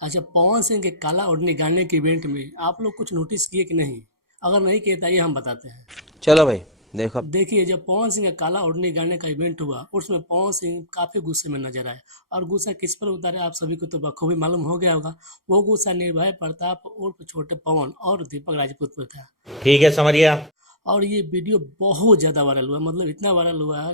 अच्छा, पवन सिंह के काला ओढ़नी गाने के इवेंट में आप लोग कुछ नोटिस किए कि नहीं? अगर नहीं किए तो आइए हम बताते हैं। चलो भाई देखो। देखिए, जब पवन सिंह का काला ओढ़नी गाने का इवेंट हुआ, उसमें पवन सिंह काफी गुस्से में नजर आए। और गुस्सा किस पर उतारे आप सभी को तो बखूबी मालूम हो गया होगा। वो गुस्सा निर्भय प्रताप उर्फ छोटे पवन और दीपक राजपूत पर था। ठीक है, समझ गया। और ये वीडियो बहुत ज्यादा वायरल हुआ, मतलब इतना वायरल हुआ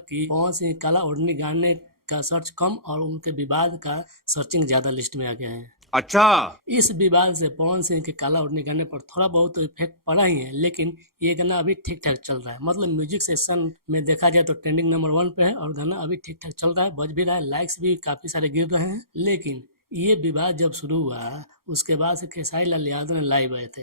कि पवन सिंह काला ओढ़नी गाने का सर्च कम और उनके विवाद का सर्चिंग ज्यादा लिस्ट में आ गया है। अच्छा। इस विवाद से पवन सिंह के काला ओढ़नी गाने पर थोड़ा बहुत तो इफेक्ट पड़ा ही है, लेकिन ये गाना अभी ठीक ठाक चल रहा है। मतलब म्यूजिक सेक्शन में देखा जाए तो ट्रेंडिंग नंबर 1 पे है और गाना अभी ठीक ठाक चल रहा है, बज भी रहा है, लाइक्स भी काफी सारे गिर रहे हैं। लेकिन ये विवाद जब शुरू हुआ, उसके बाद से खेसारी लाल यादव ने लाइव आए थे।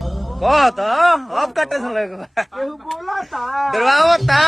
आपका टेंशन लगेगा। केहू बोला था, डरवाओ था।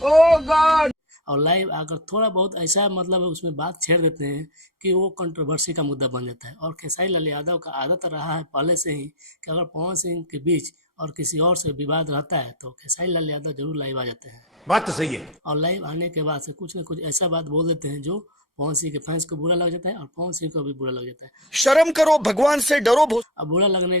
ओह गॉड। और लाइव आकर थोड़ा बहुत ऐसा मतलब उसमें बात छेड़ देते हैं कि वो कंट्रोवर्सी का मुद्दा बन जाता है। और खेसारी लाल यादव का आदत रहा है पहले से ही कि अगर पवन सिंह के बीच और किसी और से विवाद रहता है तो खेसारी लाल यादव जरूर लाइव आ जाते हैं। बात तो सही है। और लाइव आने के बाद से कुछ न कुछ ऐसा बात बोल देते हैं जो पवन सिंह के फैंस को बुरा लग जाता है और पवन सिंह को भी बुरा लग जाता है। शर्म करो, भगवान से डरो। अब बुरा लगने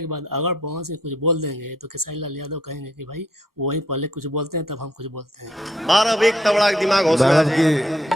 के बाद अगर पवन सिंह कुछ बोल देंगे तो खेसारी लाल यादव कहेंगे कि भाई वही पहले कुछ बोलते हैं तब हम कुछ बोलते हैं। मानव एक तबड़ा दिमाग हो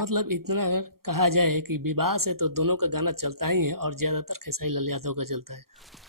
मतलब इतना अगर कहा जाए कि विवाह से तो दोनों का गाना चलता ही है और ज्यादातर खेसारी लाल यादव का चलता है।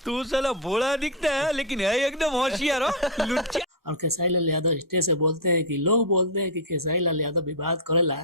तू साला भोला दिखता है लेकिन है एकदम होशियार हो लुच्चा। और खेसारी लाल यादव स्टेज से बोलते हैं कि लोग बोलते हैं कि खेसारी लाल यादव विवाद करेला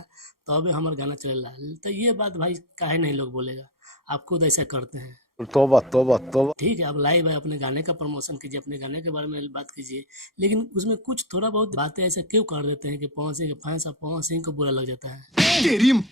तो अभी हमारा गाना चलेला। तो ये बात भाई काहे नहीं लोग बोलेगा, आप खुद ऐसा करते हैं। तोबा तोबा तोबा। ठीक है, अब लाइव है, अपने गाने का प्रमोशन कीजिए, अपने गाने के बारे में बात कीजिए, लेकिन उसमें कुछ थोड़ा बहुत बातें ऐसे क्यों कर देते हैं कि पवन सिंह के फैंस और पवन सिंह को बुरा लग जाता है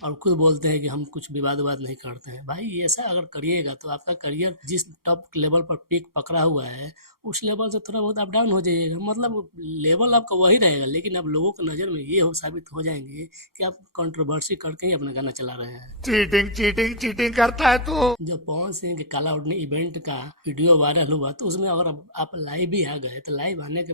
और खुद बोलते हैं कि हम कुछ विवाद नहीं करते हैं। भाई ऐसा अगर करिएगा तो आपका करियर जिस टॉप लेवल पर पीक पकड़ा हुआ है उस लेवल से थोड़ा बहुत अप डाउन हो जाइएगा। मतलब लेवल आपका वही रहेगा, लेकिन अब लोगों की नज़र में ये हो साबित हो जाएंगे कि आप कंट्रोवर्सी करके ही अपना गाना चला रहे हैं। चीटिंग चीटिंग चीटिंग करता है तू। जब पवन सिंह के काला ओढ़नी इवेंट का वीडियो वायरल हुआ तो उसमें अगर आप लाइव भी आ गए तो लाइव आने के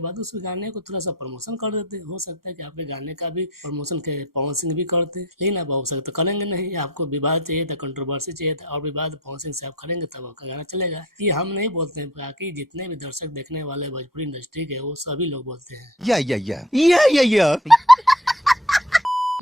बाद उस गाने को थोड़ा सा प्रमोशन कर देते। हो सकता है कि आपके गाने का भी प्रमोशन के पवन सिंह भी करते, लेकिन आप हो सकता तो करेंगे नहीं। आपको विवाद चाहिए था, कंट्रोवर्सी चाहिए था और विवाद पवन सिंह से आप करेंगे तब आपका गाना चलेगा। ये हम नहीं बोलते हैं, बाकी जितने भी दर्शक देखने वाले भोजपुरी इंडस्ट्री के वो सभी लोग बोलते हैं। या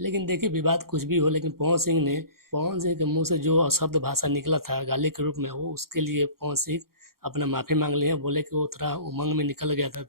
लेकिन देखिए, विवाद कुछ भी हो, लेकिन पवन सिंह के मुंह से जो अशब्द भाषा निकला था गाली के रूप में, वो उसके लिए पवन सिंह अपना माफी मांग लिए, बोले कि वो थोड़ा उमंग में निकल गया था।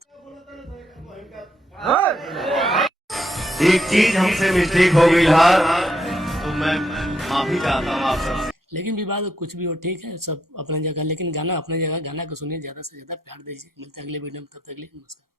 एक चीज हमसे मिस्टेक हो गई यार, तो मैं माफी चाहता हूँ आप सबसे। लेकिन विवाद कुछ भी हो, ठीक है, सब अपने जगह, लेकिन गाना अपने जगह। गाना को सुनिए, ज्यादा से ज्यादा प्यार दीजिए। मिलते हैं अगले वीडियो में, तब तक के लिए नमस्कार।